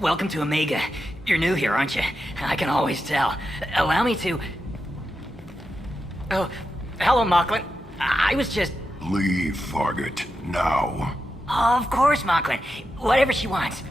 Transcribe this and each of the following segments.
Welcome to Omega. You're new here, aren't you? I can always tell. Allow me to... Oh, hello, Mocklin. I was just... Leave, Fargate, now. Of course, Mocklin. Whatever she wants.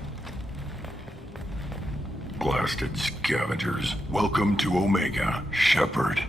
Blasted scavengers. Welcome to Omega, Shepard.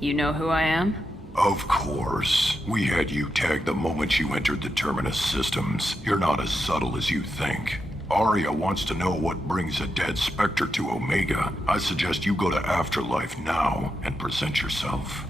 You know who I am? Of course. We had you tagged the moment you entered the Terminus systems. You're not as subtle as you think. Arya wants to know what brings a dead Spectre to Omega. I suggest you go to Afterlife now and present yourself.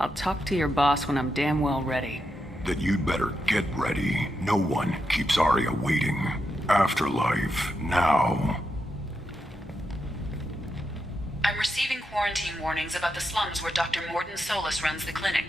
I'll talk to your boss when I'm damn well ready. Then you'd better get ready. No one keeps Arya waiting. Afterlife now. I'm receiving quarantine warnings about the slums where Dr. Mordin Solus runs the clinic.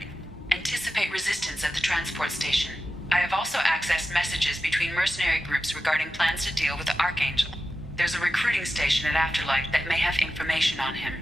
Anticipate resistance at the transport station. I have also accessed messages between mercenary groups regarding plans to deal with the Archangel. There's a recruiting station at Afterlife that may have information on him.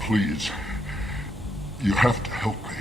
Please, you have to help me.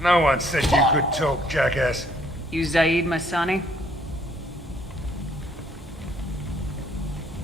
No one said you could talk, jackass. You Zaid Masani?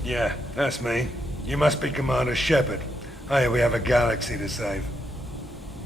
Yeah, that's me. You must be Commander Shepard. Hey, we have a galaxy to save.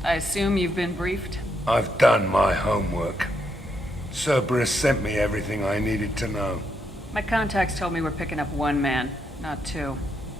I assume you've been briefed? I've done my homework. Cerberus sent me everything I needed to know. My contacts told me we're picking up one man, not two.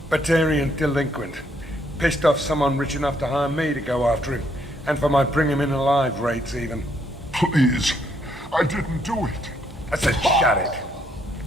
Batarian delinquent. Pissed off someone rich enough to hire me to go after him. And for my bring him in alive rates even. Please, I didn't do it. I said shut it.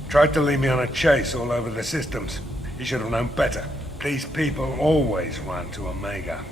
Tried to lead me on a chase all over the systems. He should have known better. These people always run to Omega.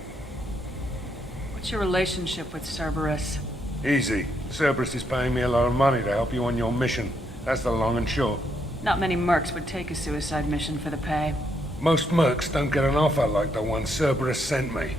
What's your relationship with Cerberus? Easy. Cerberus is paying me a lot of money to help you on your mission. That's the long and short. Not many mercs would take a suicide mission for the pay. Most mercs don't get an offer like the one Cerberus sent me.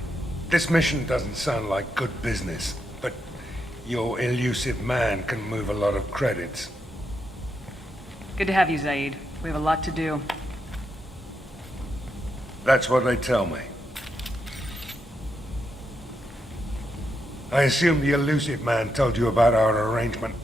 This mission doesn't sound like good business, but your elusive man can move a lot of credits. Good to have you, Zaid. We have a lot to do. That's what they tell me. I assume the elusive man told you about our arrangement.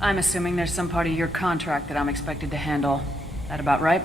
I'm assuming there's some part of your contract that I'm expected to handle. That about right?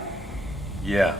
Yeah.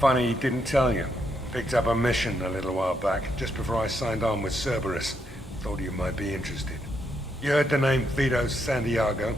Funny he didn't tell you. Picked up a mission a little while back, just before I signed on with Cerberus. Thought you might be interested. You heard the name Vito Santiago?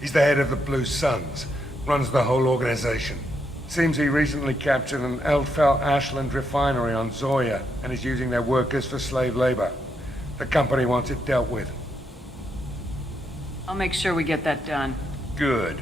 He's the head of the Blue Suns, runs the whole organization. Seems he recently captured an Eldfell Ashland refinery on Zoya and is using their workers for slave labor. The company wants it dealt with. I'll make sure we get that done. Good.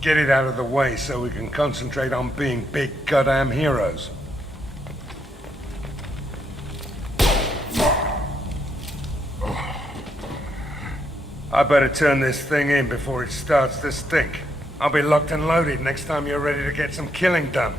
Get it out of the way so we can concentrate on being big goddamn heroes. I better turn this thing in before it starts to stink. I'll be locked and loaded next time you're ready to get some killing done.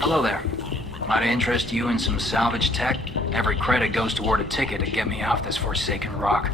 Hello there. Might interest you in some salvage tech? Every credit goes toward a ticket to get me off this forsaken rock.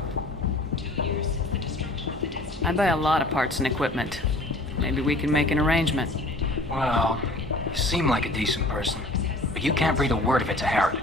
2 years since the destruction of the destination. I buy a lot of parts and equipment. Maybe we can make an arrangement. Well, you seem like a decent person, but you can't breathe a word of it to Harrod.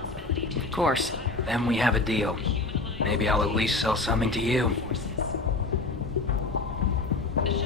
Of course. Then we have a deal. Maybe I'll at least sell something to you.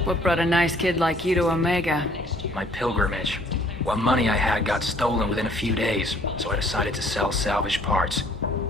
What brought a nice kid like you to Omega? My pilgrimage. What money I had got stolen within a few days, so I decided to sell salvaged parts.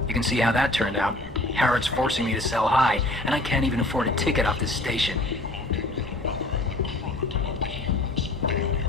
You can see how that turned out. Harrod's forcing me to sell high, and I can't even afford a ticket off this station.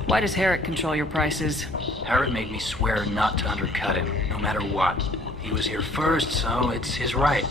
Why does Harrod control your prices? Harrod made me swear not to undercut him, no matter what. He was here first, so it's his right.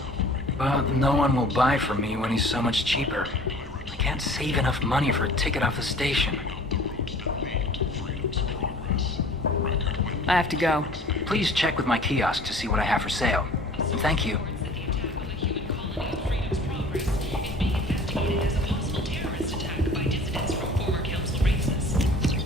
But no one will buy from me when he's so much cheaper. I can't save enough money for a ticket off the station. I have to go. Please check with my kiosk to see what I have for sale. And thank you.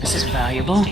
This is valuable.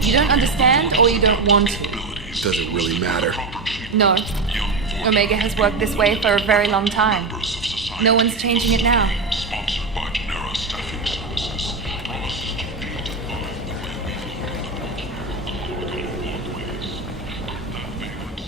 You don't understand, or you don't want to? Does it really matter? No. Omega has worked this way for a very long time. No one's changing it now.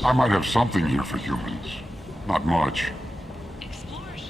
I might have something here for humans. Not much.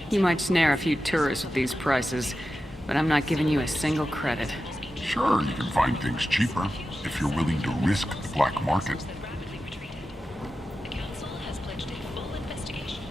You might snare a few tourists with these prices, but I'm not giving you a single credit. Sure, you can find things cheaper if you're willing to risk the black market.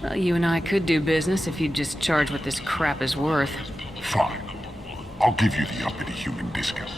Well, you and I could do business if you'd just charge what this crap is worth. Fine. I'll give you the uppity human discount.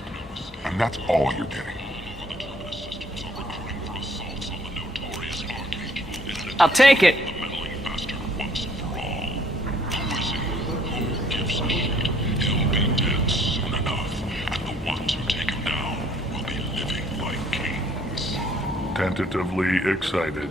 And that's all you're getting. I'll take it. Tentatively excited.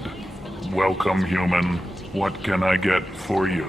Welcome, human. What can I get for you?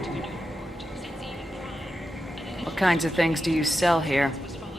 What kinds of things do you sell here?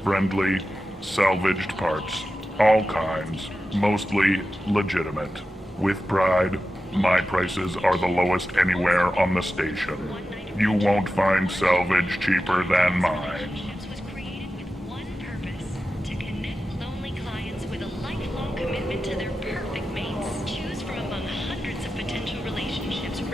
Friendly, salvaged parts. All kinds. Mostly legitimate. With pride, my prices are the lowest anywhere on the station. You won't find salvage cheaper than mine.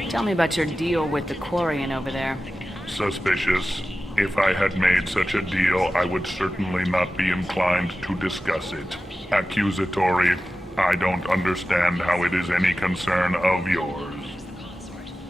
Tell me about your deal with the Quarian over there. Suspicious. If I had made such a deal, I would certainly not be inclined to discuss it. Accusatory. I don't understand how it is any concern of yours.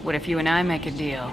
What if you and I make a deal?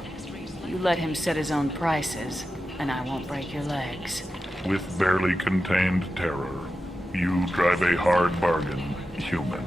You let him set his own prices, and I won't break your legs. With barely contained terror, you drive a hard bargain, human.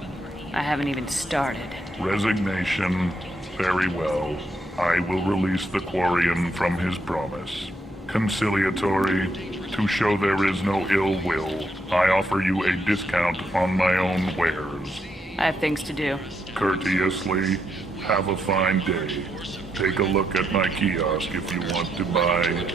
I haven't even started. Resignation. Very well. I will release the Quarian from his promise. Conciliatory. To show there is no ill will, I offer you a discount on my own wares. I have things to do. Courteously, have a fine day. Take a look at my kiosk if you want to buy anything.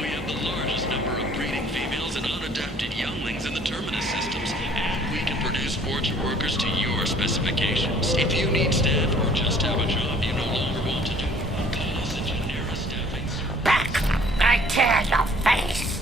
We have the largest number of breeding females and unadapted younglings in the Terminus systems, and we can produce fortune workers to your specifications. If you need staff or just have a job you no longer want to do, call us at Genera Staffing. Back! I tear your face!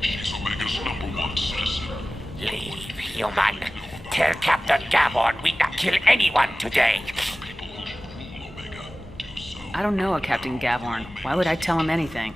She's Omega's #1 citizen. Leave, human. Tell Captain Gavon we not kill anyone today. I don't know a Captain Gavorn. Why would I tell him anything?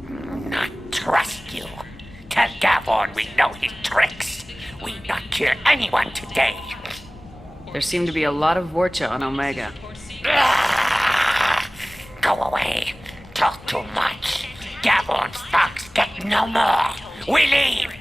Not trust you. Tell Gavon we know his tricks. We not kill anyone today. There seem to be a lot of Vorcha on Omega. Go away. Talk too much. Gavon's thugs get no more. We leave.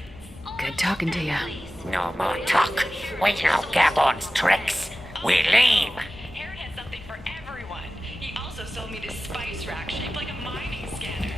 Good talking to you. No more talk. We know Gavon's tricks. We leave. Harrod has something for everyone. He also sold me this spice rack shaped like a mining scanner.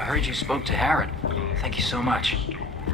I heard you spoke to Harrod. Thank you so much.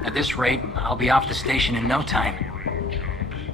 At this rate, I'll be off the station in no time.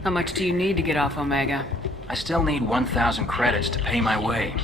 How much do you need to get off Omega? I still need 1,000 credits to pay my way,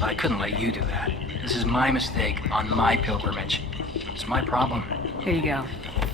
but I couldn't let you do that. This is my mistake on my pilgrimage. It's my problem. Here you go.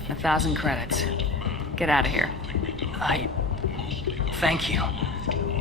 1,000 credits. Get out of here. Thank you.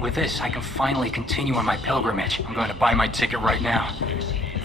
With this, I can finally continue on my pilgrimage. I'm going to buy my ticket right now.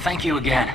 Thank you again.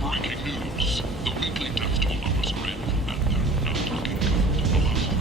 Breaking news. The weekly death toll numbers are in, and they're not looking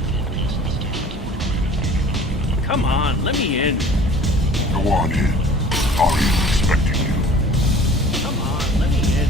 good. Come on, let me in. Go on in. Ari's expecting you. Come on, let me in.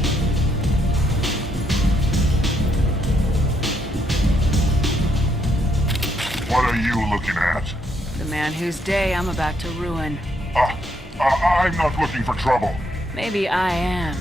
What are you looking at? The man whose day I'm about to ruin. I'm not looking for trouble. Maybe I am.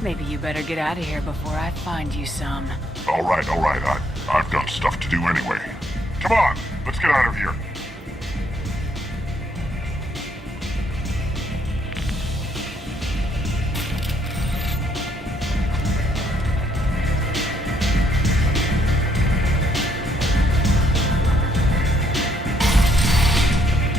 Maybe you better get out of here before I find you some. All right. I've got stuff to do anyway. Come on, let's get out of here.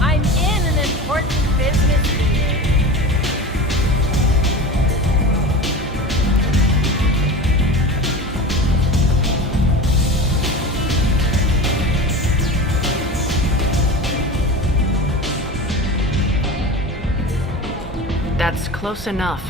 I'm in an important business meeting. That's close enough.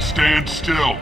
Stand still.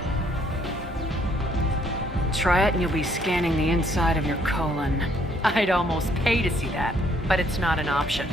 Try it and you'll be scanning the inside of your colon. I'd almost pay to see that, but it's not an option.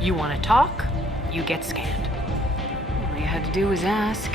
You want to talk, you get scanned. All you had to do was ask.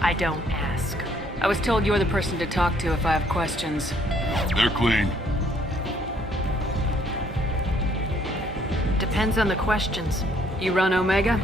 I don't ask. I was told you're the person to talk to if I have questions. They're clean. Depends on the questions. You run Omega?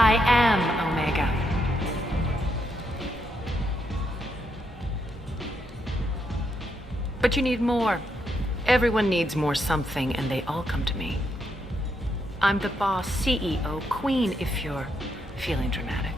I am Omega. But you need more. Everyone needs more something, and they all come to me. I'm the boss, CEO, queen, if you're feeling dramatic.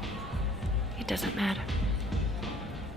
It doesn't matter.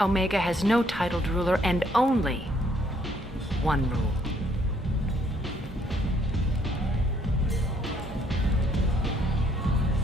Omega has no titled ruler and only one rule.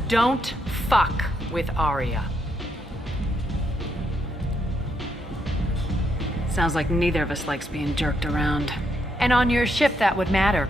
Don't fuck with Aria. Sounds like neither of us likes being jerked around. And on your ship, that would matter.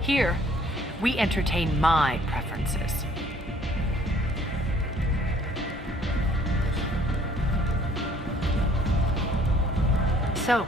Here, we entertain my preferences. So,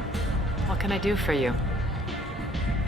what can I do for you?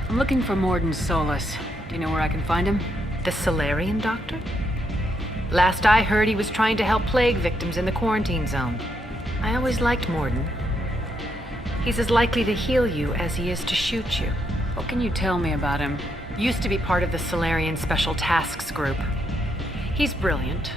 I'm looking for Morden Solus. Do you know where I can find him? The Solarian doctor? Last I heard, he was trying to help plague victims in the quarantine zone. I always liked Morden. He's as likely to heal you as he is to shoot you. What can you tell me about him? Used to be part of the Solarian Special Tasks Group. He's brilliant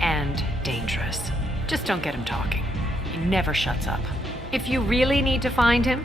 and dangerous. Just don't get him talking. He never shuts up. If you really need to find him,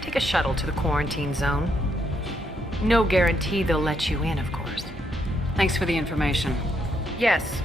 take a shuttle to the quarantine zone. No guarantee they'll let you in, of course. Thanks for the information. Yes.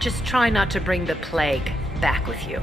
Just try not to bring the plague back with you.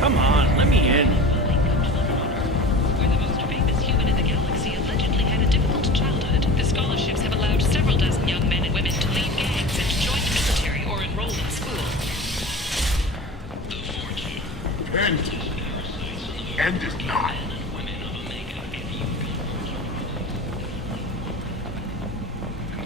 Come on, let me in. We're the most famous human in the galaxy, allegedly.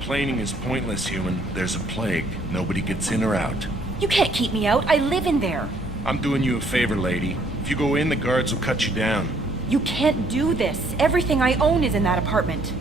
Complaining is pointless, human. There's a plague. Nobody gets in or out. You can't keep me out. I live in there. I'm doing you a favor, lady. If you go in, the guards will cut you down. You can't do this. Everything I own is in that apartment.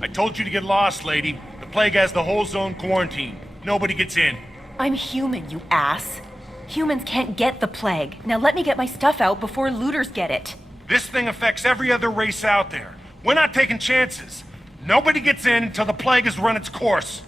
I told you to get lost, lady. The plague has the whole zone quarantined. Nobody gets in. I'm human, you ass. Humans can't get the plague. Now let me get my stuff out before looters get it. This thing affects every other race out there. We're not taking chances. Nobody gets in until the plague has run its course.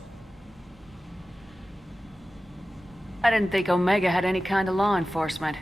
I didn't think Omega had any kind of law enforcement.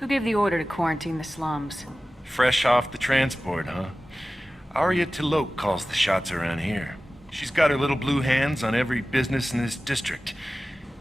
Who gave the order to quarantine the slums? Fresh off the transport, huh? Arya Tilok calls the shots around here. She's got her little blue hands on every business in this district.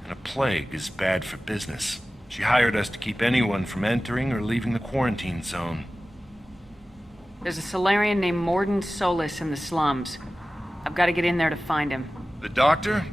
And a plague is bad for business. She hired us to keep anyone from entering or leaving the quarantine zone. There's a Solarian named Morden Solis in the slums. I've got to get in there to find him. The doctor?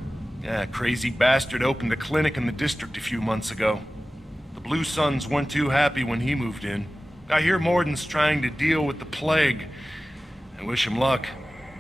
Yeah, crazy bastard opened a clinic in the district a few months ago. The Blue Suns weren't too happy when he moved in. I hear Morden's trying to deal with the plague. I wish him luck,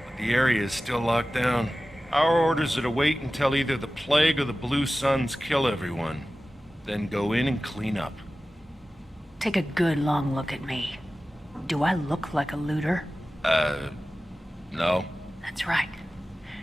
but the area is still locked down. Our orders are to wait until either the plague or the Blue Suns kill everyone. Then go in and clean up. Take a good long look at me. Do I look like a looter? No. That's right.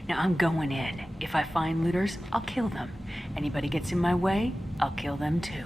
Now I'm going in. If I find looters, I'll kill them. Anybody gets in my way, I'll kill them too.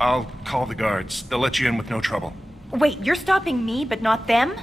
I'll call the guards. They'll let you in with no trouble. Wait, you're stopping me, but not them?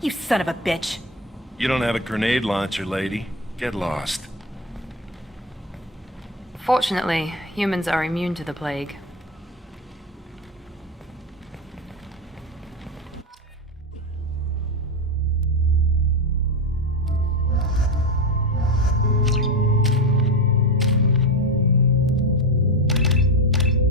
You son of a bitch. You don't have a grenade launcher, lady. Get lost. Fortunately, humans are immune to the plague.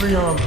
Rearm.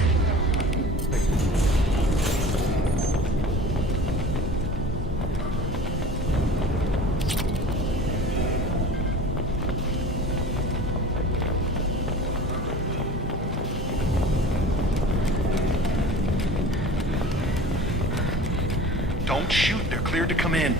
Don't shoot. They're cleared to come in.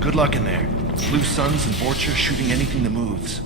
Good luck in there. Blue Suns and Vorcha shooting anything that moves.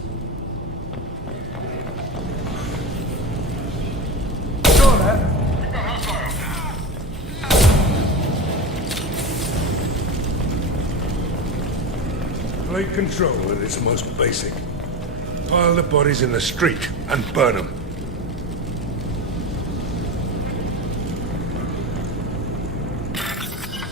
Saw that. Plague control at its most basic. Pile the bodies in the street and burn them.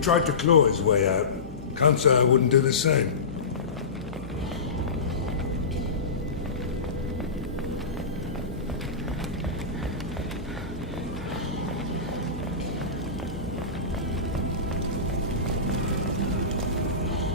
Tried to claw his way out. Can't say I wouldn't do the same.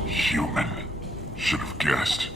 Human. Should have guessed.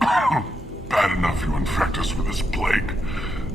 Bad enough you infect us with this plague.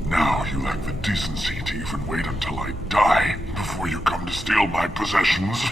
Now you lack the decency to even wait until I die before you come to steal my possessions.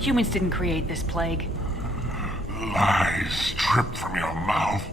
Humans didn't create this plague. Lies drip from your mouth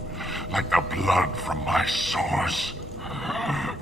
like the blood from my sores.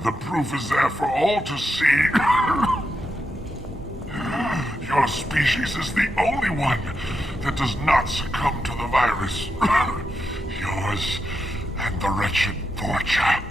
The proof is there for all to see. Your species is the only one that does not succumb to the virus. Yours and the wretched Vorcha.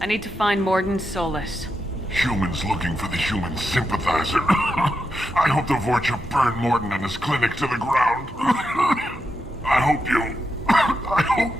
I need to find Morden Solus. Humans looking for the human sympathizer. I hope the Vorcha burn Morden and his clinic to the ground. I hope you... I hope...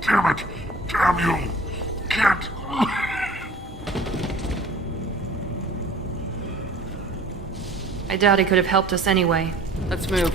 Damn it! Damn you! Can't... I doubt he could have helped us anyway. Let's move.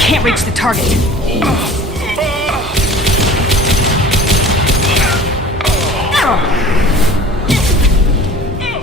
Can't reach the target.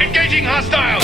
Engaging hostiles!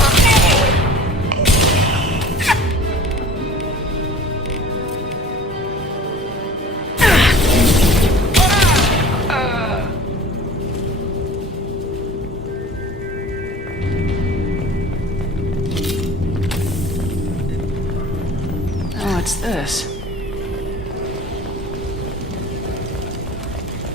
What's this?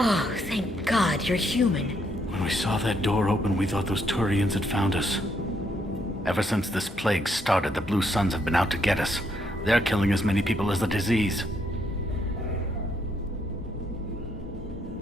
Oh, thank God you're human. When we saw that door open, we thought those Turians had found us. Ever since this plague started, the Blue Suns have been out to get us. They're killing as many people as the disease.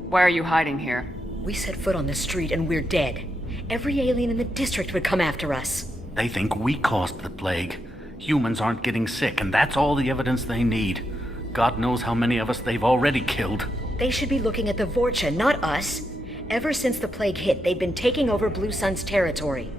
Why are you hiding here? We set foot on the street and we're dead. Every alien in the district would come after us. They think we caused the plague. Humans aren't getting sick, and that's all the evidence they need. God knows how many of us they've already killed. They should be looking at the Vorcha, not us. Ever since the plague hit, they've been taking over Blue Sun's territory.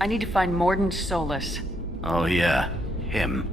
I need to find Morden Solus. Oh yeah, him.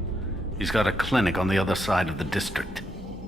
He's got a clinic on the other side of the district.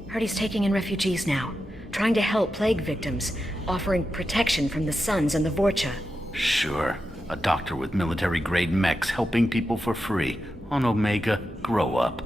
Heard he's taking in refugees now, trying to help plague victims, offering protection from the Suns and the Vorcha. Sure. A doctor with military-grade mechs helping people for free. On Omega, grow up.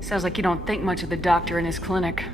Sounds like you don't think much of the doctor in his clinic.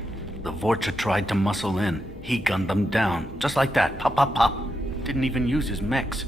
The Vorcha tried to muscle in. He gunned them down. Just like that. Pop, pop, pop. Didn't even use his mechs.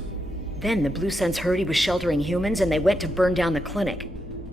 Then the Blue Suns heard he was sheltering humans and they went to burn down the clinic.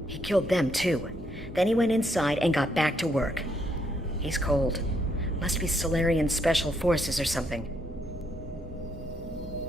He killed them too. Then he went inside and got back to work. He's cold. Must be Solarian Special Forces or something.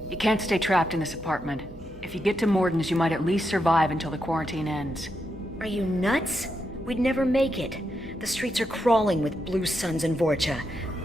You can't stay trapped in this apartment. If you get to Morden's, you might at least survive until the quarantine ends. Are you nuts? We'd never make it. The streets are crawling with Blue Suns and Vorcha.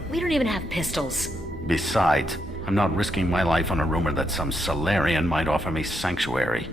We don't even have pistols. Besides, I'm not risking my life on a rumor that some Solarian might offer me sanctuary.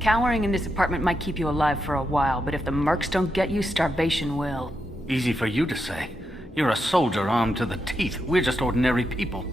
Cowering in this apartment might keep you alive for a while, but if the mercs don't get you, starvation will. Easy for you to say. You're a soldier armed to the teeth. We're just ordinary people.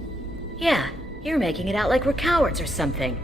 Yeah, you're making it out like we're cowards or something.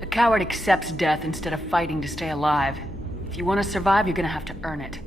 A coward accepts death instead of fighting to stay alive. If you want to survive, you're gonna have to earn it.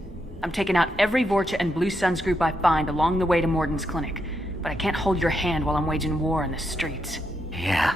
I'm taking out every Vorcha and Blue Suns group I find along the way to Morden's clinic. But I can't hold your hand while I'm waging war in the streets. Yeah,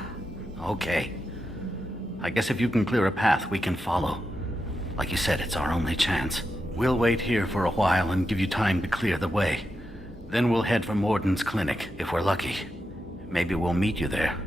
okay. I guess if you can clear a path, we can follow. Like you said, it's our only chance. We'll wait here for a while and give you time to clear the way. Then we'll head for Morden's clinic, if we're lucky. Maybe we'll meet you there.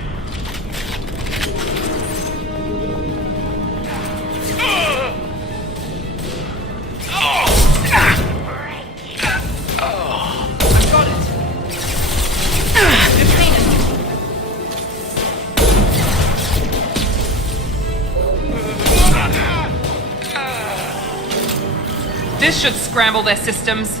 This should scramble their systems.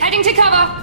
Heading to cover!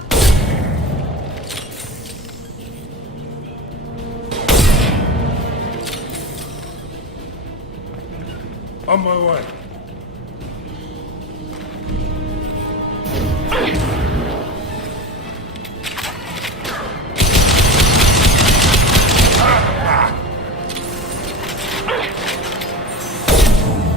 On my way.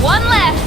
One left!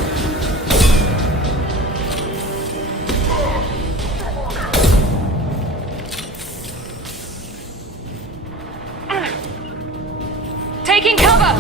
Taking cover!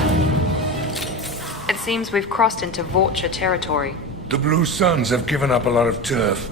It seems we've crossed into Vorcha territory. The Blue Suns have given up a lot of turf.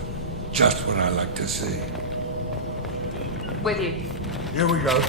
Just what I like to see. With you. Here we go.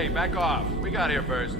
Hey, back off. We got here first.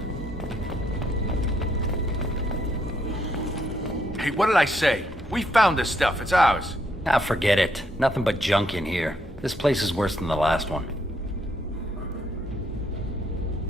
Hey, what did I say? We found this stuff. It's ours. Ah, forget it. Nothing but junk in here. This place is worse than the last one.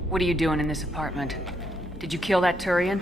What are you doing in this apartment? Did you kill that Turian?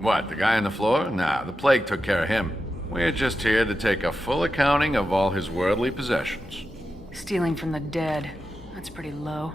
What, the guy on the floor? Nah, the plague took care of him. We're just here to take a full accounting of all his worldly possessions. Stealing from the dead. That's pretty low.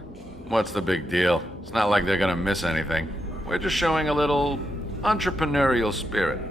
What's the big deal? It's not like they're gonna miss anything. We're just showing a little entrepreneurial spirit.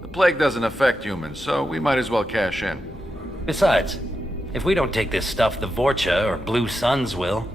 The plague doesn't affect humans, so we might as well cash in. Besides, if we don't take this stuff, the Vorcha or Blue Suns will.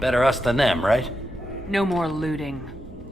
Better us than them, right? No more looting.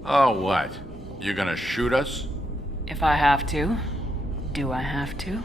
Oh, what? You gonna shoot us? If I have to. Do I have to?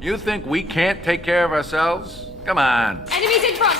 You think we can't take care of ourselves? Come on. Enemies in front!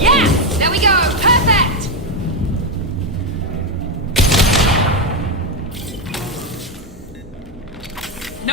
Yes! There we go! Perfect!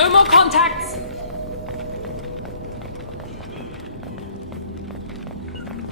No more contacts!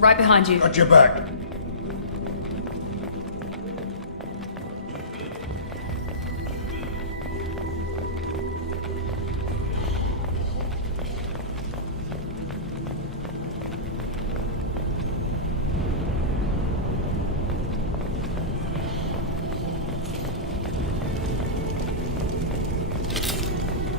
Right behind you. Got your back.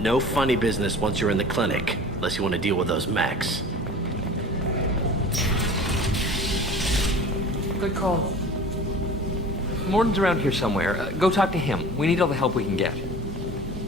No funny business once you're in the clinic, unless you want to deal with those mechs. Good call. Morton's around here somewhere. Go talk to him. We need all the help we can get.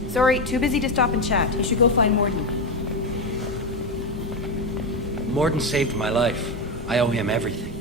Sorry, too busy to stop and chat. You should go find Morton. Morton saved my life. I owe him everything.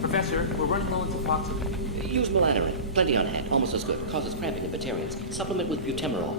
Professor, we're running low on sulfoxamine. Use melatonin. Plenty on hand. Almost as good. Causes cramping in Batarians. Supplement with butemerol.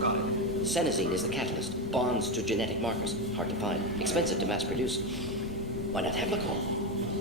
Got it. Senesine is the catalyst. Bonds to genetic markers. Hard to find. Expensive to mass produce. Why not Heplicol?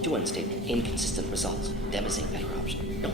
Too unstable. Inconsistent results. Demazine better option. No.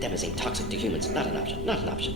Demazine toxic to humans. Not an option. Not an option.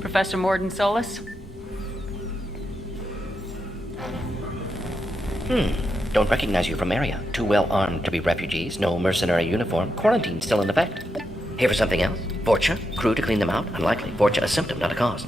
Professor Morton Solus? Don't recognize you from area. Too well armed to be refugees. No mercenary uniform. Quarantine still in effect. Here for something else? Vorcha? Crew to clean them out? Unlikely. Vorcha a symptom, not a cause.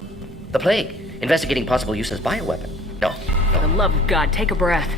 The plague. Investigating possible use as bioweapon. No. For the love of God, take a breath.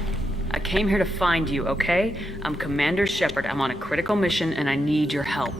I came here to find you, okay? I'm Commander Shepard. I'm on a critical mission and I need your help.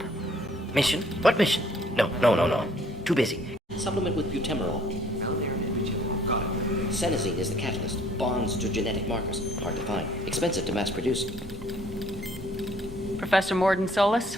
Mission? What mission? No. Too busy. Supplement with butemerol. Got it. Senesine is the catalyst. Bonds to genetic markers. Hard to find. Expensive to mass produce. Professor Morton Solus?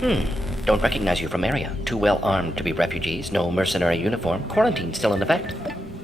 Don't recognize you from area. Too well armed to be refugees. No mercenary uniform. Quarantine still in effect.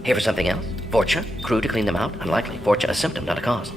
Here for something else? Vorcha? Crew to clean them out? Unlikely. Vorcha a symptom, not a cause.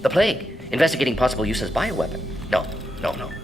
The plague. Investigating possible use as bioweapon. No.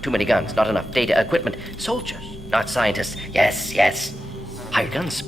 Too many guns. Not enough data, equipment. Soldiers, not scientists. Yes. Hired guns.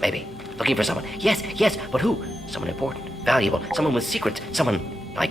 Maybe. Looking for someone. Yes. But who? Someone important. Valuable. Someone with secrets. Someone like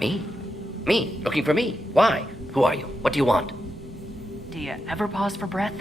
me. Me. Looking for me. Why? Who are you? What do you want? Do you ever pause for breath?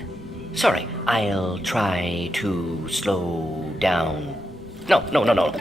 Sorry. I'll try to slow down. No.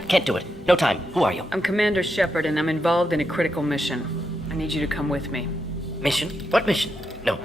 Can't do it. No time. Who are you? I'm Commander Shepard and I'm involved in a critical mission. I need you to come with me. Mission? What mission? No.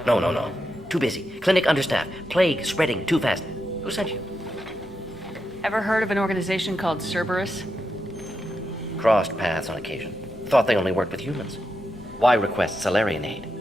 Too busy. Clinic understaffed. Plague spreading too fast. Who sent you? Ever heard of an organization called Cerberus? Crossed paths on occasion. Thought they only worked with humans. Why request Salarian aid?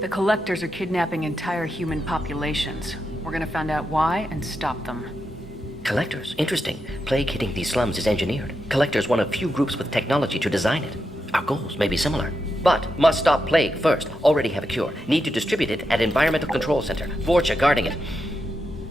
The Collectors are kidnapping entire human populations. We're gonna find out why and stop them. Collectors? Interesting. Plague hitting these slums is engineered. Collectors one of few groups with technology to design it. Our goals may be similar. But must stop plague first. Already have a cure. Need to distribute it at Environmental Control Center. Vorcha guarding it.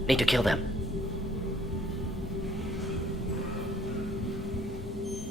Need to kill them.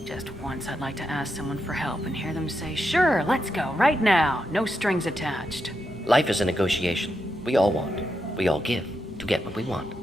Just once I'd like to ask someone for help and hear them say, sure, let's go, right now. No strings attached. Life is a negotiation. We all want. We all give to get what we want.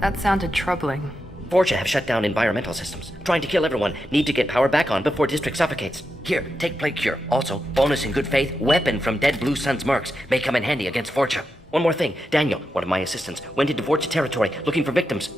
That sounded troubling. Vorcha have shut down environmental systems. Trying to kill everyone. Need to get power back on before district suffocates. Here, take plague cure. Also, bonus in good faith, weapon from dead Blue Sun's mercs. May come in handy against Vorcha. One more thing. Daniel, one of my assistants, went into Vorcha territory looking for victims.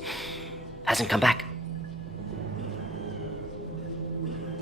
Hasn't come back.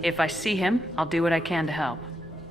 If I see him, I'll do what I can to help.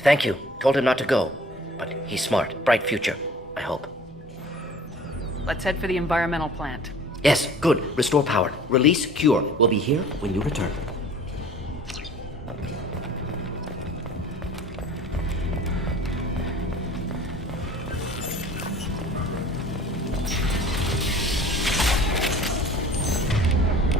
Thank you. Told him not to go. But he's smart. Bright future. I hope. Let's head for the environmental plant. Yes, good. Restore power. Release cure. We'll be here when you return.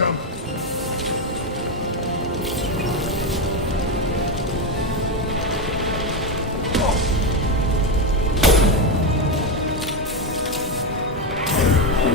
some?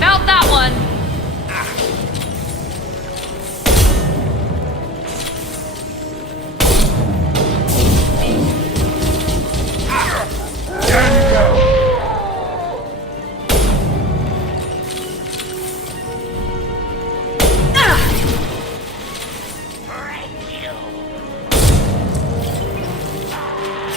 Felt that one.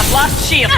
I've lost shield.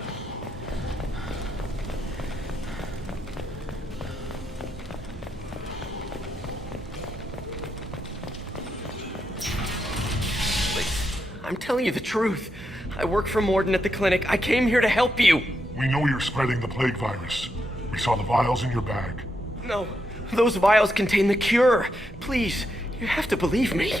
I'm telling you the truth. I work for Morden at the clinic. I came here to help you. We know you're spreading the plague virus. We saw the vials in your bag. No, those vials contain the cure. Please, you have to believe me.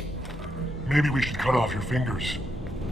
Maybe we should cut off your fingers.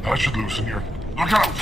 That should loosen your... Look out!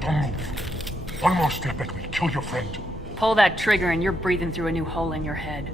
Don't move. One more step and we kill your friend. Pull that trigger and you're breathing through a new hole in your head.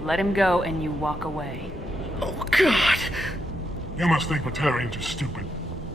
Let him go and you walk away. Oh, God. You must think Batarians are stupid.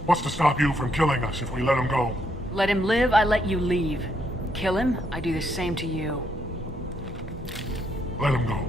What's to stop you from killing us if we let him go? Let him live, I let you leave. Kill him, I do the same to you. Let him go.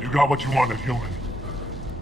You got what you wanted, human.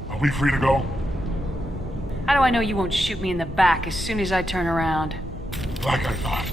Are we free to go? How do I know you won't shoot me in the back as soon as I turn around? Like I thought.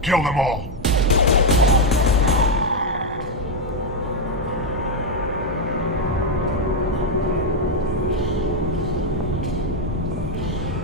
Kill them all.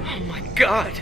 Oh my God!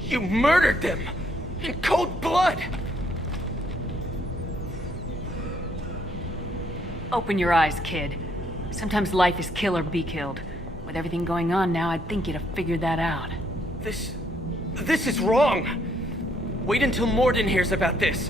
You murdered them! In cold blood! Open your eyes, kid. Sometimes life is kill or be killed. With everything going on now, I'd think you'd have figured that out. This is wrong! Wait until Morden hears about this.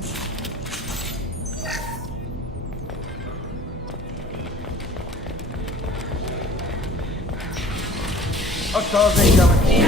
Hostiles incoming.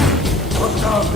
Hostiles.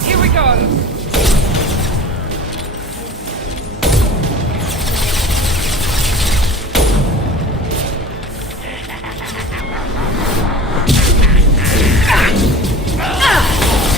Here we go.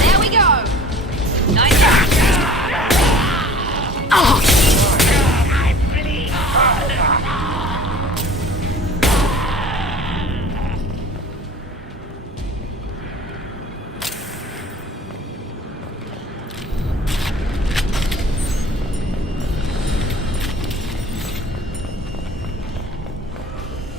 There we go. Nice.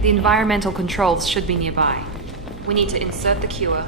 The environmental controls should be nearby. We need to insert the cure,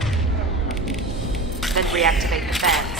then reactivate the fans.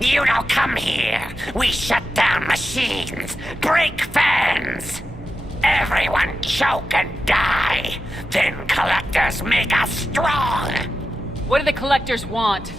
You know Now come here. We shut down machines, break fans. Everyone choke and die. Then collectors make us strong. What do the collectors want?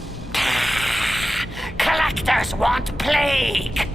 Collectors want plague.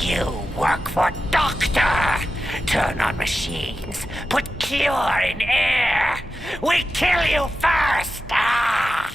You work for Doctor. Turn on machines. Put cure in air. We kill you first. Ah!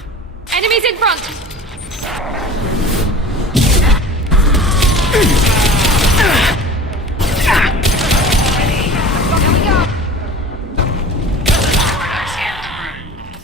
Enemies in front!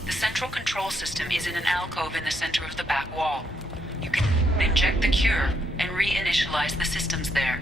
The central control system is in an alcove in the center of the back wall. You can inject the cure and reinitialize the systems there.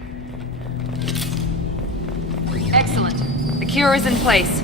Excellent. The cure is in place.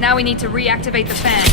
Now we need to reactivate the fan.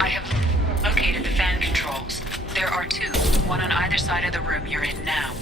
I have located the fan controls. There are two, one on either side of the room you're in now.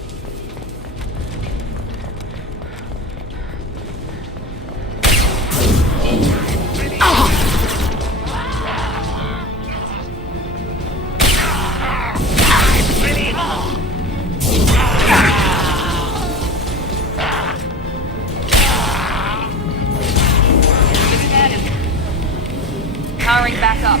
Powering back up.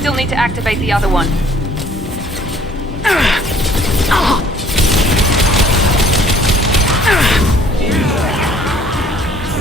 Still need to activate the other one.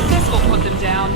This will put them down.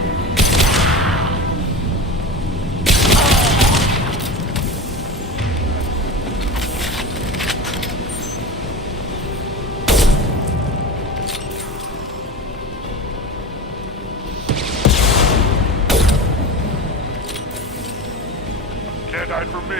Can't hide from me.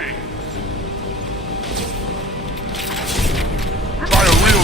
Am I a real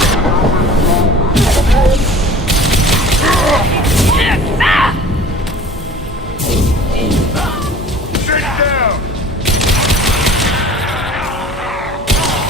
Shake down!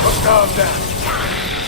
Let's calm down.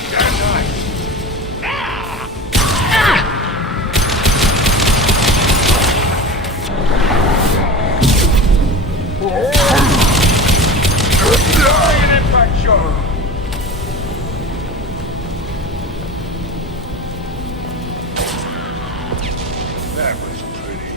Stand tight. An impact shot. That was pretty.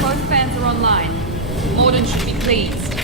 Both fans are online. Morden should be pleased.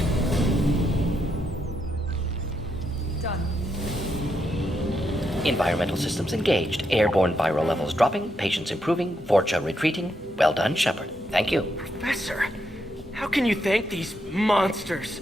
Done. Environmental systems engaged. Airborne viral levels dropping. Patients improving. Vorcha retreating. Well done, Shepard. Thank you. Professor, how can you thank these monsters?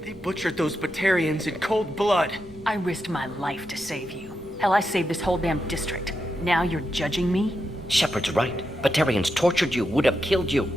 They butchered those Batarians in cold blood. I risked my life to save you. Hell, I saved this whole damn district. Now you're judging me? Shepard's right. Batarians tortured you, would have killed you.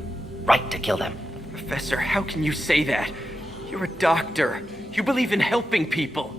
Right to kill them. Professor, how can you say that? You're a doctor. You believe in helping people.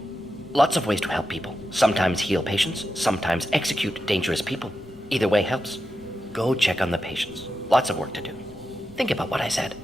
Lots of ways to help people. Sometimes heal patients, sometimes execute dangerous people. Either way helps. Go check on the patients. Lots of work to do. Think about what I said.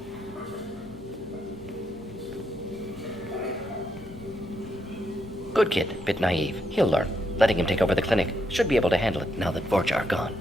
Good kid, bit naive. He'll learn. Letting him take over the clinic. Should be able to handle it now that Vorcha are gone.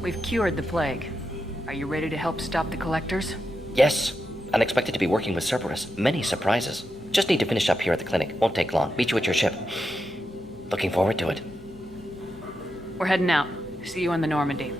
We've cured the plague. Are you ready to help stop the collectors? Yes. Unexpected to be working with Cerberus. Many surprises. Just need to finish up here at the clinic. Won't take long. Meet you at your ship. Looking forward to it. We're heading out. See you on the Normandy.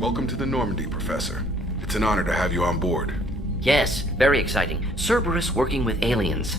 Welcome to the Normandy, Professor. It's an honor to have you on board. Yes, very exciting. Cerberus working with aliens.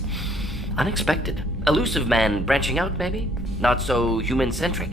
Unexpected. Elusive man branching out, maybe? Not so human-centric.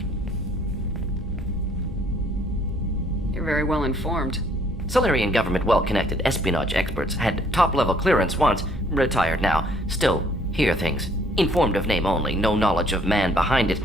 You're very well informed. Solarian government well-connected espionage experts had top-level clearance once, retired now. Still, hear things. Informed of name only, no knowledge of man behind it.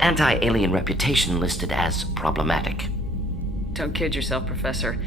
Anti-alien reputation listed as problematic. Don't kid yourself, Professor.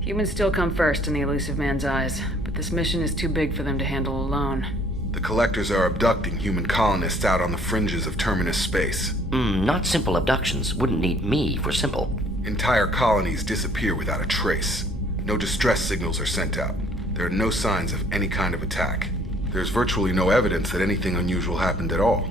Humans still come first in the elusive man's eyes, but this mission is too big for them to handle alone. The Collectors are abducting human colonists out on the fringes of Terminus space. Not simple abductions. Wouldn't need me for simple. Entire colonies disappear without a trace. No distress signals are sent out. There are no signs of any kind of attack. There's virtually no evidence that anything unusual happened at all.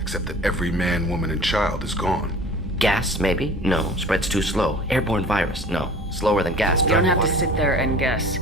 Except that every man, woman, and child is gone. Gas, maybe? No. Spreads too slow. Airborne virus? No. Slower than gas. You don't have to sit there and guess.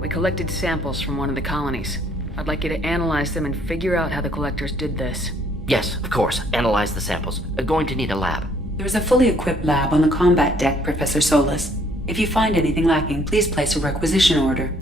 We collected samples from one of the colonies. I'd like you to analyze them and figure out how the Collectors did this. Yes, of course. Analyze the samples. Going to need a lab. There's a fully equipped lab on the combat deck, Professor Solis. If you find anything lacking, please place a requisition order.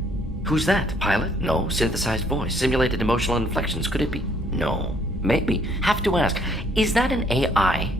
Who's that? Pilot? No. Synthesized voice. Simulated emotional inflections. Could it be? No. Maybe. Have to ask. Is that an AI?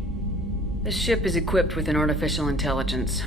The ship is equipped with an artificial intelligence.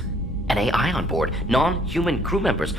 An AI on board? Non-human crew members?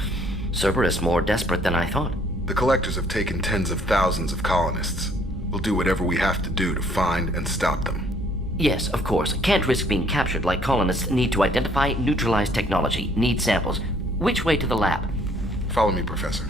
Cerberus more desperate than I thought. The Collectors have taken tens of thousands of colonists. We'll do whatever we have to do to find and stop them. Yes, of course. Can't risk being captured like colonists need to identify, neutralize technology, need samples. Which way to the lab? Follow me, Professor.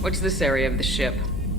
What's this area of the ship?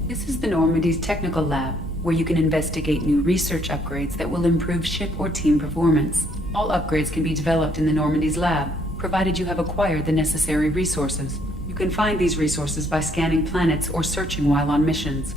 This is the Normandy's technical lab, where you can investigate new research upgrades that will improve ship or team performance. All upgrades can be developed in the Normandy's lab, provided you have acquired the necessary resources. You can find these resources by scanning planets or searching while on missions.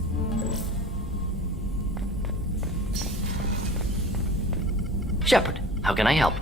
Shepard, how can I help?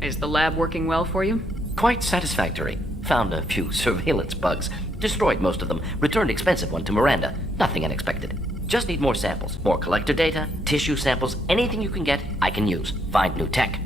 Is the lab working well for you? Quite satisfactory. Found a few surveillance bugs. Destroyed most of them. Returned expensive one to Miranda. Nothing unexpected. Just need more samples. More collector data, tissue samples, anything you can get, I can use. Find new tech.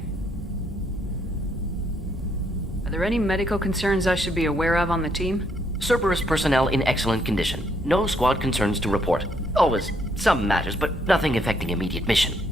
Are there any medical concerns I should be aware of on the team? Cerberus personnel in excellent condition. No squad concerns to report. Always some matters, but nothing affecting immediate mission.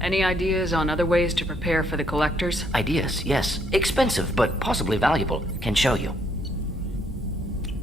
Any ideas on other ways to prepare for the Collectors? Ideas, yes. Expensive, but possibly valuable. Can show you.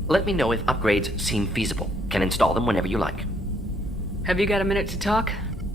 Let me know if upgrades seem feasible. Can install them whenever you like. Have you got a minute to talk?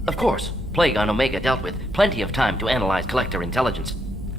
Of course. Plague on Omega dealt with. Plenty of time to analyze Collector intelligence.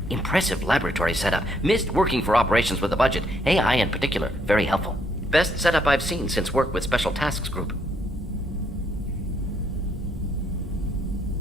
Impressive laboratory setup. Missed working for operations with a budget. AI in particular. Very helpful. Best setup I've seen since work with Special Tasks Group.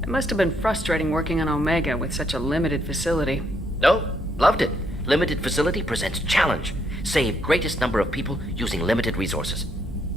It must have been frustrating working on Omega with such a limited facility. No, loved it. Limited facility presents challenge. Save greatest number of people using limited resources.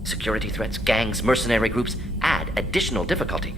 Security threats, gangs, mercenary groups add additional difficulty.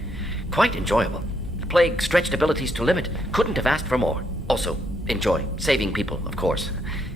Quite enjoyable. Plague stretched abilities to limit. Couldn't have asked for more. Also, enjoy. Saving people, of course.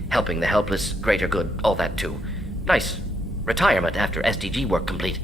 Helping the helpless, greater good, all that too. Nice. Retirement after SDG work complete.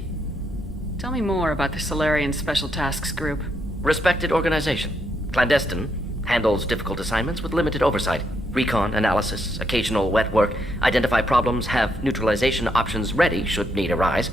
Tell me more about the Solarian Special Tasks Group. Respected organization. Clandestine. Handles difficult assignments with limited oversight. Recon, analysis, occasional wet work. Identify problems, have neutralization options ready should need arise.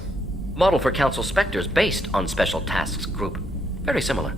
Model for Council Spectres based on Special Tasks Group. Very similar.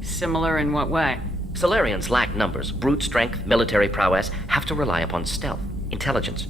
Similar in what way? Solarians lack numbers, brute strength, military prowess, have to rely upon stealth, intelligence.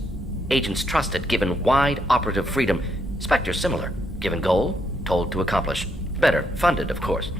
Agents trusted, given wide operative freedom. Spectres similar, given goal, told to accomplish. Better funded, of course.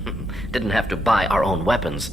Didn't have to buy our own weapons.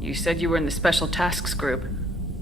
You said you were in the Special Tasks Group.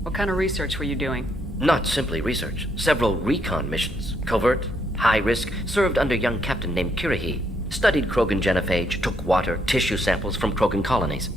What kind of research were you doing? Not simply research. Several recon missions. Covert, high risk, served under a young captain named Kirahi. Studied Krogan genophage, took water, tissue samples from Krogan colonies.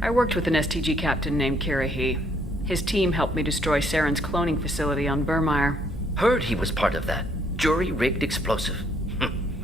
I worked with an STG captain named Kirahi. His team helped me destroy Saren's cloning facility on Burmire. Heard he was part of that. Jury-rigged explosive.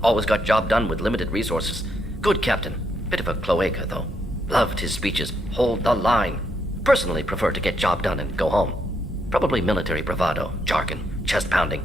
Always got job done with limited resources. Good captain. Bit of a cloaca, though. Loved his speeches. Hold the line. Personally prefer to get job done and go home. Probably military bravado, jargon, chest pounding.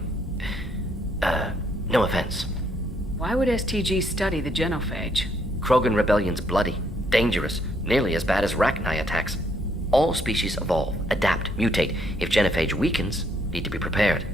No offense. Why would STG study the genophage? Krogan rebellion's bloody, dangerous, nearly as bad as Rachni attacks. All species evolve, adapt, mutate. If genophage weakens, need to be prepared.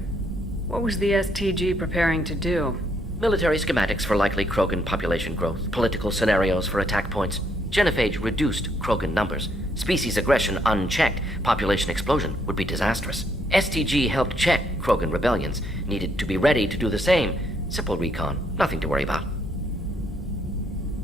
What was the STG preparing to do? Military schematics for likely Krogan population growth, political scenarios for attack points. Genophage reduced Krogan numbers. Species aggression unchecked, population explosion would be disastrous. STG helped check Krogan rebellions, needed to be ready to do the same. Simple recon, nothing to worry about.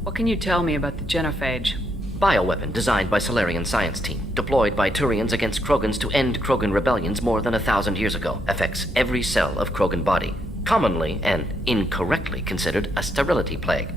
What can you tell me about the genophage? Bioweapon designed by Solarian science team, deployed by Turians against Krogans to end Krogan rebellions more than 1,000 years ago. Affects every cell of Krogan body. Commonly and incorrectly considered a sterility plague.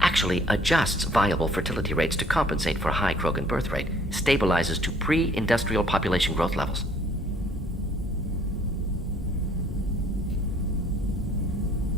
Actually adjusts viable fertility rates to compensate for high Krogan birth rate. Stabilizes to pre-industrial population growth levels.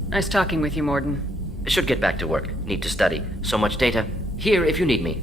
Nice talking with you, Morden. Should get back to work. Need to study. So much data. Here if you need me.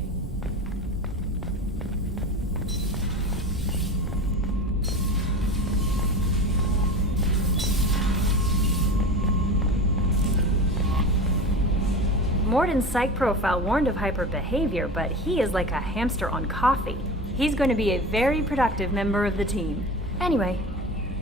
Morden's psych profile warned of hyper behavior, but he is like a hamster on coffee. He's going to be a very productive member of the team. Anyway,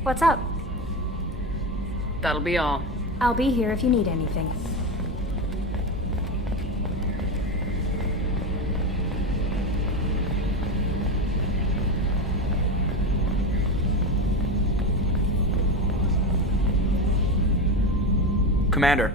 what's up? That'll be all. I'll be here if you need anything. Commander.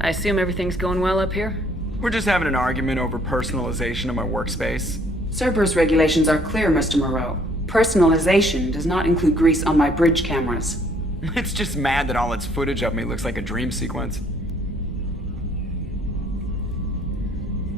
I assume everything's going well up here? We're just having an argument over personalization of my workspace. Cerberus regulations are clear, Mr. Moreau. Personalization does not include grease on my bridge cameras. It's just mad that all its footage of me looks like a dream sequence.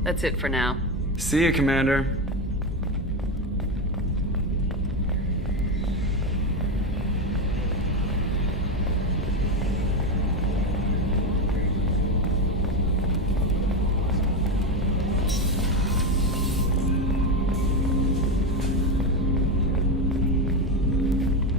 That's it for now. See you, Commander.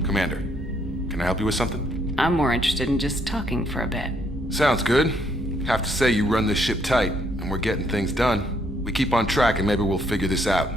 Commander, can I help you with something? I'm more interested in just talking for a bit. Sounds good. Have to say you run this ship tight, and we're getting things done. We keep on track and maybe we'll figure this out.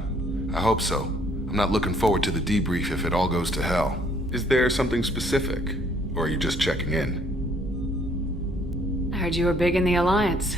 I hope so. I'm not looking forward to the debrief if it all goes to hell. Is there something specific? Or are you just checking in? I heard you were big in the Alliance.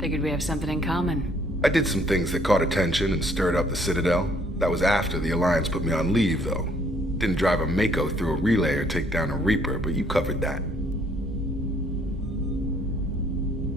Figured we have something in common. I did some things that caught attention and stirred up the Citadel. That was after the Alliance put me on leave, though. Didn't drive a Mako through a relay or take down a Reaper, but you covered that.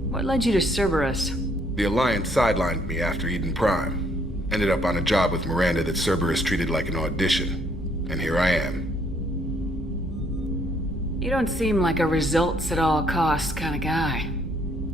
What led you to Cerberus? The Alliance sidelined me after Eden Prime. Ended up on a job with Miranda that Cerberus treated like an audition. And here I am. You don't seem like a results at all costs kind of guy.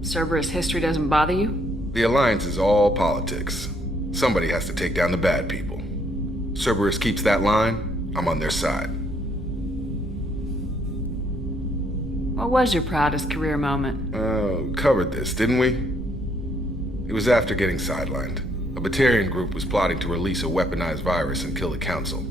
Cerberus history doesn't bother you? The Alliance is all politics. Somebody has to take down the bad people. Cerberus keeps that line, I'm on their side. What was your proudest career moment? Covered this, didn't we? It was after getting sidelined. A Batarian group was plotting to release a weaponized virus and kill the Council.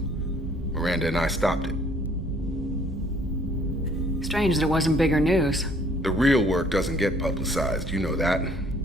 Miranda and I stopped it. Strange that it wasn't bigger news. The real work doesn't get publicized, you know that.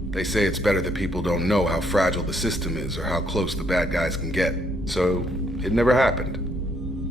They say it's better that people don't know how fragile the system is or how close the bad guys can get. So, it never happened.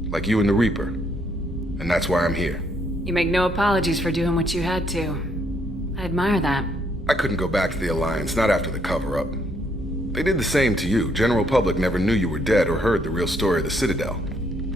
Like you and the Reaper. And that's why I'm here. You make no apologies for doing what you had to. I admire that. I couldn't go back to the Alliance, not after the cover-up. They did the same to you. General public never knew you were dead or heard the real story of the Citadel.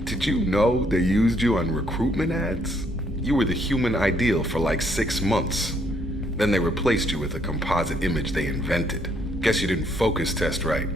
Did you know they used you on recruitment ads? You were the human ideal for like 6 months. Then they replaced you with a composite image they invented. Guess you didn't focus test right.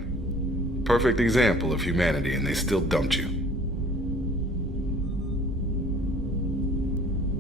Perfect example of humanity, and they still dumped you.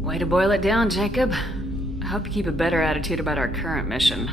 Way to boil it down, Jacob. I hope you keep a better attitude about our current mission.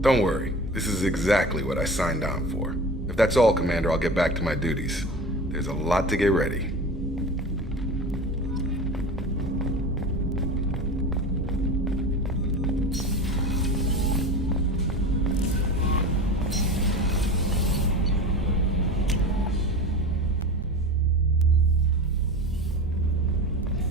Don't worry. This is exactly what I signed on for. If that's all, Commander, I'll get back to my duties. There's a lot to get ready.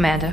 Commander.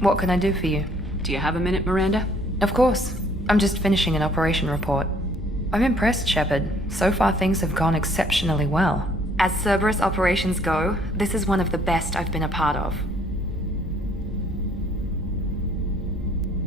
What can I do for you? Do you have a minute, Miranda? Of course. I'm just finishing an operation report. I'm impressed, Shepard. So far things have gone exceptionally well. As Cerberus operations go, this is one of the best I've been a part of.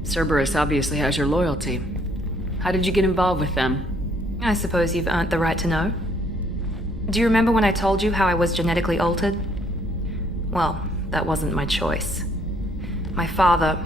Cerberus obviously has your loyalty. How did you get involved with them? I suppose you've earned the right to know. Do you remember when I told you how I was genetically altered? Well, that wasn't my choice. My father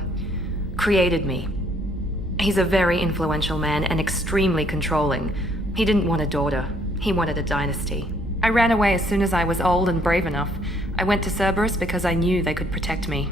created me. He's a very influential man and extremely controlling. He didn't want a daughter. He wanted a dynasty. I ran away as soon as I was old and brave enough. I went to Cerberus because I knew they could protect me.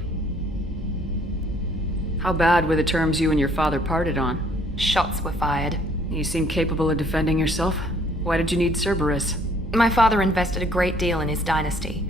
How bad were the terms you and your father parted on? Shots were fired. You seem capable of defending yourself. Why did you need Cerberus? My father invested a great deal in his dynasty.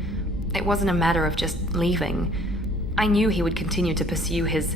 It wasn't a matter of just leaving. I knew he would continue to pursue his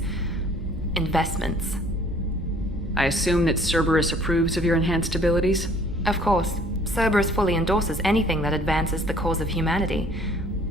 investments. I assume that Cerberus approves of your enhanced abilities? Of course. Cerberus fully endorses anything that advances the cause of humanity.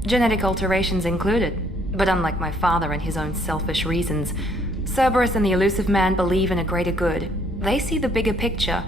Genetic alterations included. But unlike my father and his own selfish reasons, Cerberus and the Elusive Man believe in a greater good. They see the bigger picture,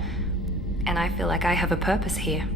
and I feel like I have a purpose here.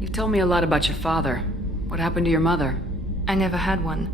You've told me a lot about your father. What happened to your mother? I never had one.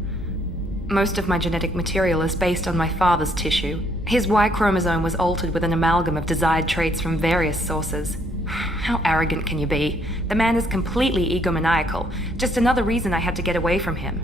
Most of my genetic material is based on my father's tissue. His Y chromosome was altered with an amalgam of desired traits from various sources. How arrogant can you be? The man is completely egomaniacal. Just another reason I had to get away from him.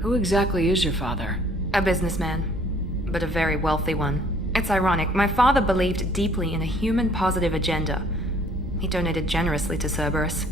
Who exactly is your father? A businessman, but a very wealthy one. It's ironic. My father believed deeply in a human-positive agenda. He donated generously to Cerberus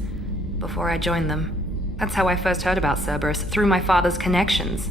before I joined them. That's how I first heard about Cerberus, through my father's connections.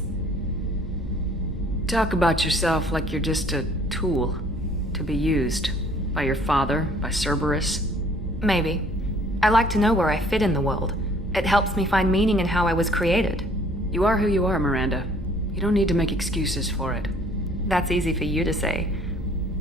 Talk about yourself like you're just a tool to be used. By your father, by Cerberus. Maybe. I like to know where I fit in the world. It helps me find meaning in how I was created. You are who you are, Miranda. You don't need to make excuses for it. That's easy for you to say.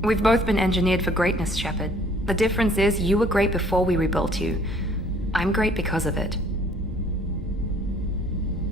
We've both been engineered for greatness, Shepard. The difference is you were great before we rebuilt you. I'm great because of it.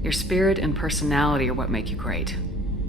Your spirit and personality are what make you great.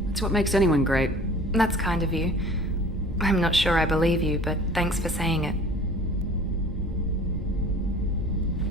That's what makes anyone great. That's kind of you. I'm not sure I believe you, but thanks for saying it.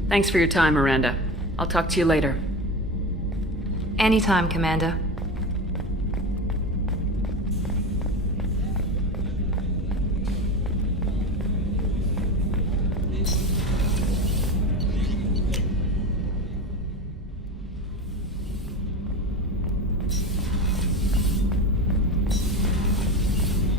Thanks for your time, Miranda. I'll talk to you later. Anytime, Commander.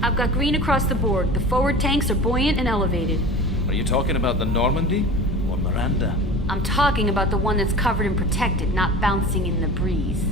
I've got green across the board. The forward tanks are buoyant and elevated. Are you talking about the Normandy or Miranda? I'm talking about the one that's covered and protected, not bouncing in the breeze.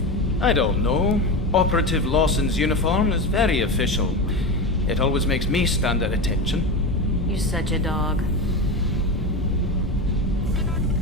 I don't know. Operative Lawson's uniform is very official. It always makes me stand at attention. You're such a dog.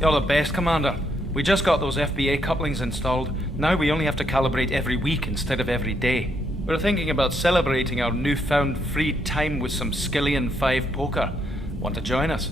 You're the best, Commander. We just got those FBA couplings installed. Now we only have to calibrate every week instead of every day. We're thinking about celebrating our newfound free time with some Skillian 5 poker. Want to join us?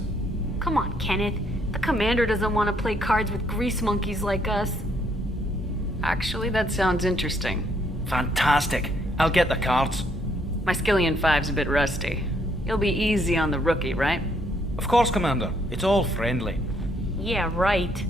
Come on, Kenneth. The commander doesn't want to play cards with grease monkeys like us. Actually, that sounds interesting. Fantastic. I'll get the cards. My Skillian 5's a bit rusty. You'll be easy on the rookie, right? Of course, Commander. It's all friendly. Yeah, right.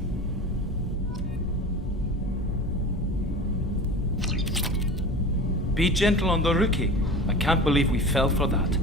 Be gentle on the rookie. I can't believe we fell for that.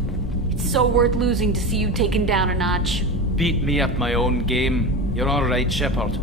It's so worth losing to see you taken down a notch. Beat me at my own game. You're all right, Shepard.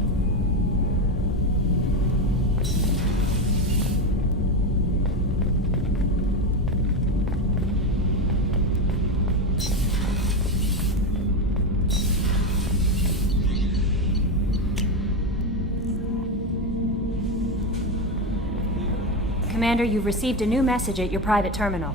Commander, you've received a new message at your private terminal.